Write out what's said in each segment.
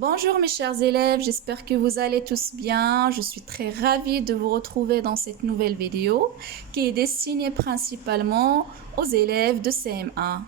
Bonjour mes chers élèves, j'espère que vous allez tous bien. Je suis très ravie de vous retrouver dans cette nouvelle vidéo qui est destinée principalement aux élèves de CM1.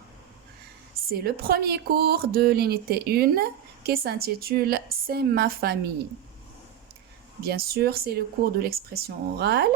C'est le premier cours de l'unité 1 qui s'intitule « C'est ma famille ». Bien sûr, c'est le cours de l'expression orale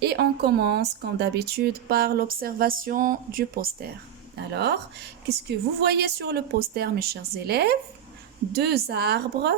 et on commence comme d'habitude par l'observation du poster. Alors, qu'est-ce que vous voyez sur le poster mes chers élèves? Deux arbres.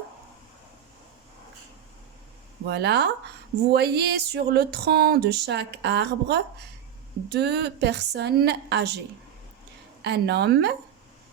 Voilà. Vous voyez sur le tronc de chaque arbre deux personnes âgées. Un homme,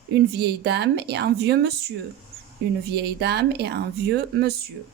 une vieille dame et un vieux monsieur. Une vieille dame et un vieux monsieur.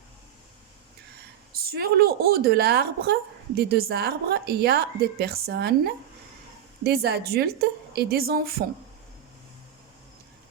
Sur le haut de l'arbre, des deux arbres, il y a des personnes, des adultes et des enfants.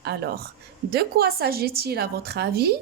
Alors, de quoi s'agit-il à votre avis?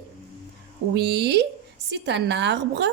Oui, c'est un arbre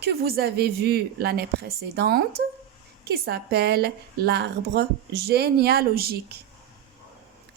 que vous avez vu l'année précédente qui s'appelle l'arbre généalogique.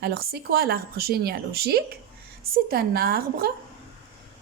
Alors, c'est quoi l'arbre généalogique? C'est un arbre,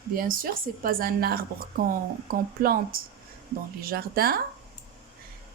bien sûr, c'est pas un arbre qu'on plante dans les jardins,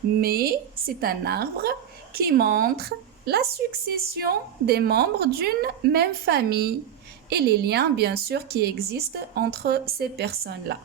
mais c'est un arbre qui montre la succession des membres d'une même famille et les liens, bien sûr, qui existent entre ces personnes-là.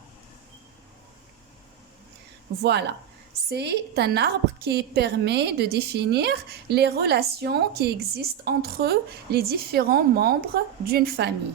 Voilà, c'est un arbre qui permet de définir les relations qui existent entre les différents membres d'une famille.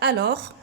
Alors,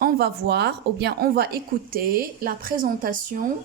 on va voir, ou bien on va écouter la présentation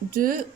de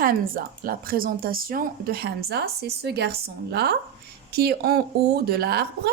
Hamza. La présentation de Hamza, c'est ce garçon-là qui est en haut de l'arbre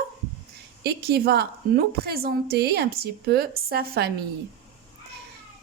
et qui va nous présenter un petit peu sa famille.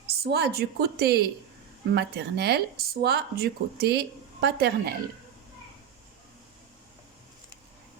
Soit du côté maternel, soit du côté paternel.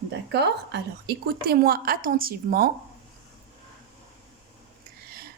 D'accord? Alors, écoutez-moi attentivement.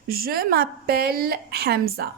Je m'appelle Hamza.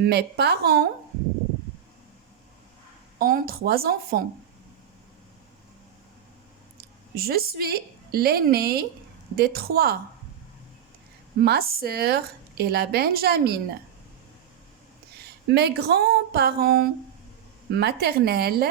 Mes parents ont 3 enfants. Je suis l'aîné des 3. Ma sœur est la Benjamine. Mes grands-parents maternels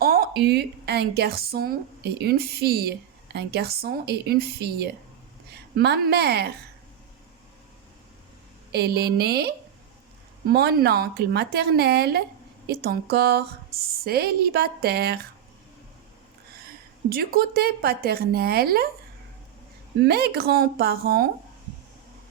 ont eu un garçon et une fille. Un garçon et une fille. Ma mère est l'aînée. Mon oncle maternel est encore célibataire. Du côté paternel, mes grands-parents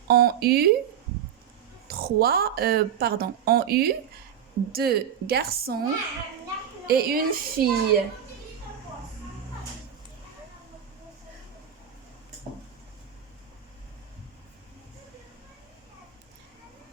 ont eu deux garçons et une fille.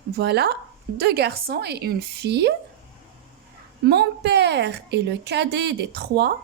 Voilà, 2 garçons et une fille. Mon père est le cadet des 3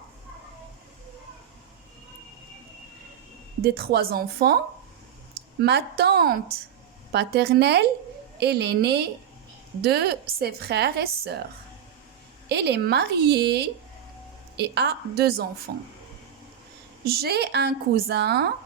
enfants. Ma tante paternelle est l'aînée de ses frères et sœurs. Elle est mariée et a 2 enfants. J'ai un cousin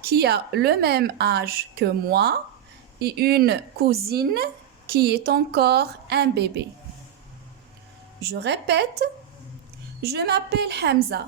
qui a le même âge que moi et une cousine qui est encore un bébé. Je répète, je m'appelle Hamza.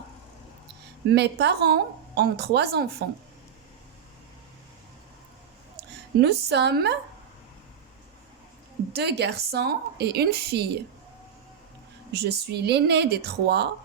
Mes parents ont 3 enfants. Nous sommes 2 garçons et une fille. Je suis l'aîné des 3.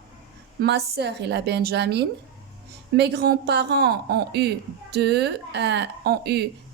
Ma sœur est la Benjamine. Mes grands-parents ont eu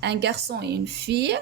un garçon et une fille.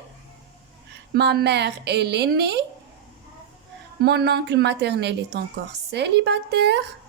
Ma mère est l'aînée. Mon oncle maternel est encore célibataire.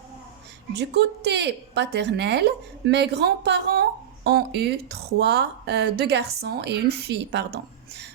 Du côté paternel, mes grands-parents ont eu 2 garçons et une fille,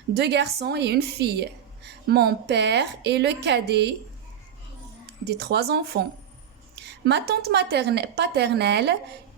2 garçons et une fille. Mon père est le cadet des 3 enfants. Ma tante paternelle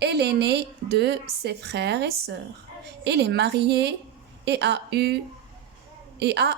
est l'aînée de ses frères et sœurs. Elle est mariée et a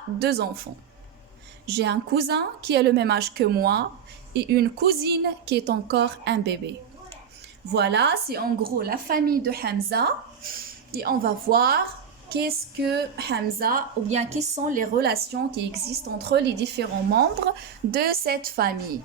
2 enfants. J'ai un cousin qui a le même âge que moi et une cousine qui est encore un bébé. Voilà, c'est en gros la famille de Hamza. Et on va voir qu'est-ce que Hamza, ou bien quelles sont les relations qui existent entre les différents membres de cette famille.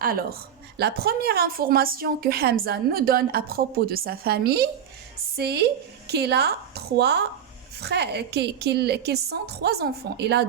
Alors, la première information que Hamza nous donne à propos de sa famille, c'est qu'il a trois frères, qu'ils sont trois enfants. Il a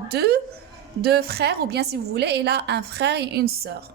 deux frères, ou bien si vous voulez, il a un frère et une sœur.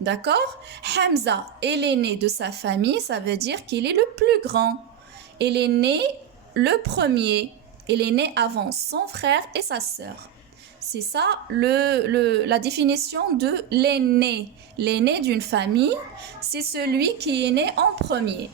D'accord? Hamza est l'aîné de sa famille, ça veut dire qu'il est le plus grand. Il est né le premier. Il est né avant son frère et sa sœur. C'est ça la définition de l'aîné. L'aîné d'une famille, c'est celui qui est né en premier.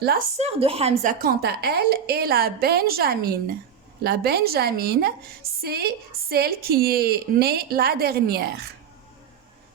La sœur de Hamza, quant à elle, est la Benjamin. La Benjamin, c'est celle qui est née la dernière.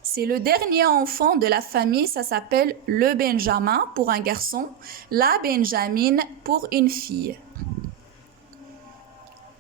C'est le dernier enfant de la famille, ça s'appelle le Benjamin pour un garçon, la Benjamin pour une fille.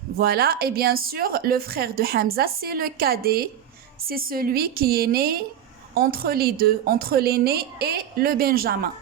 Voilà, et bien sûr, le frère de Hamza, c'est le cadet. C'est celui qui est né entre les deux, entre l'aîné et le Benjamin.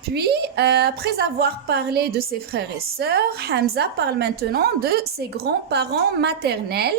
Puis, après avoir parlé de ses frères et sœurs, Hamza parle maintenant de ses grands-parents maternels.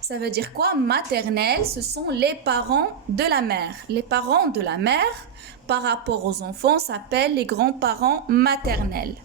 Ça veut dire quoi? Maternels, ce sont les parents de la mère. Les parents de la mère, par rapport aux enfants, s'appellent les grands-parents maternels.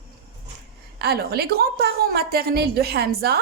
Alors, les grands-parents maternels de Hamza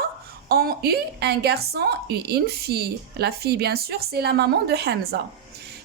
ont eu un garçon et une fille. La fille, bien sûr, c'est la maman de Hamza,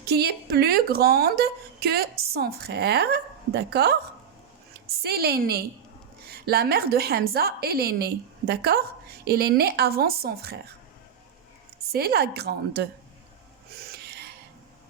qui est plus grande que son frère. D'accord? C'est l'aîné. La mère de Hamza est l'aînée. D'accord? Elle est née avant son frère. C'est la grande.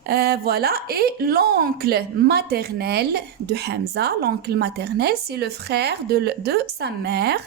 Voilà. Et l'oncle maternel de Hamza, l'oncle maternel, c'est le frère de sa mère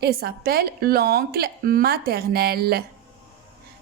et s'appelle l'oncle maternel.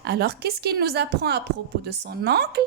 Alors, qu'est-ce qu'il nous apprend à propos de son oncle?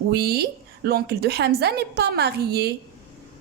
Oui, l'oncle de Hamza n'est pas marié.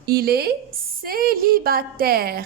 Il est célibataire.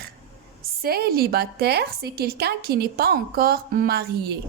Célibataire, c'est quelqu'un qui n'est pas encore marié.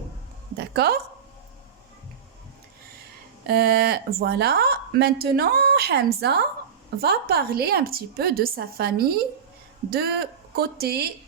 D'accord? Voilà. Maintenant, Hamza va parler un petit peu de sa famille de côté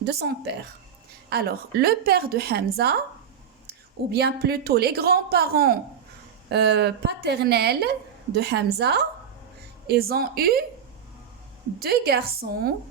de son père. Alors, le père de Hamza, ou bien plutôt les grands-parents paternels de Hamza, ils ont eu deux garçons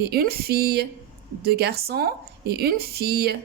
et une fille. Deux garçons et une fille.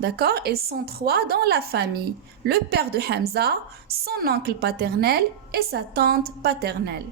D'accord? Ils sont trois dans la famille. Le père de Hamza, son oncle paternel et sa tante paternelle.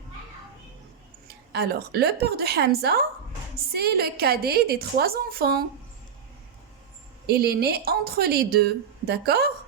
Alors, le père de Hamza, c'est le cadet des trois enfants. Il est né entre les deux. D'accord?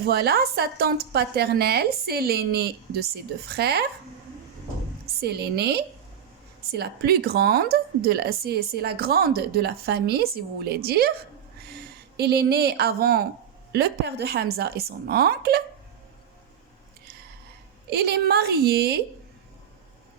Voilà, sa tante paternelle, c'est l'aînée de ses deux frères. C'est l'aînée. C'est la plus grande, c'est la grande de la famille, si vous voulez dire. Il est né avant le père de Hamza et son oncle. Il est marié,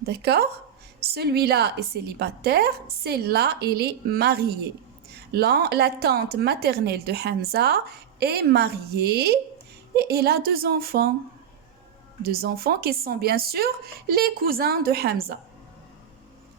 d'accord? Celui-là est célibataire, celle-là, il est marié. La tante maternelle de Hamza est mariée et elle a deux enfants. Deux enfants qui sont bien sûr les cousins de Hamza.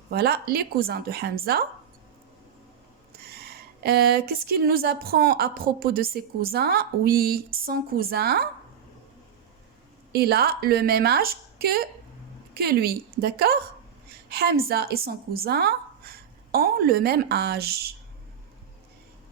Voilà, les cousins de Hamza. Qu'est-ce qu'il nous apprend à propos de ses cousins? Oui, son cousin, il a le même âge que lui, d'accord? Hamza et son cousin ont le même âge.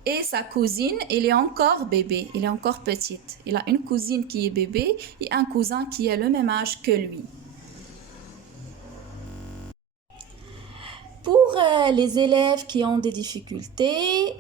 Et sa cousine, elle est encore bébé, elle est encore petite. Il a une cousine qui est bébé et un cousin qui a le même âge que lui. Pour les élèves qui ont des difficultés,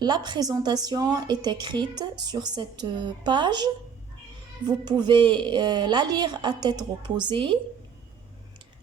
la présentation est écrite sur cette page. Vous pouvez la lire à tête reposée.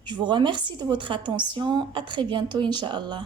Je vous remercie de votre attention. À très bientôt, Inch'Allah.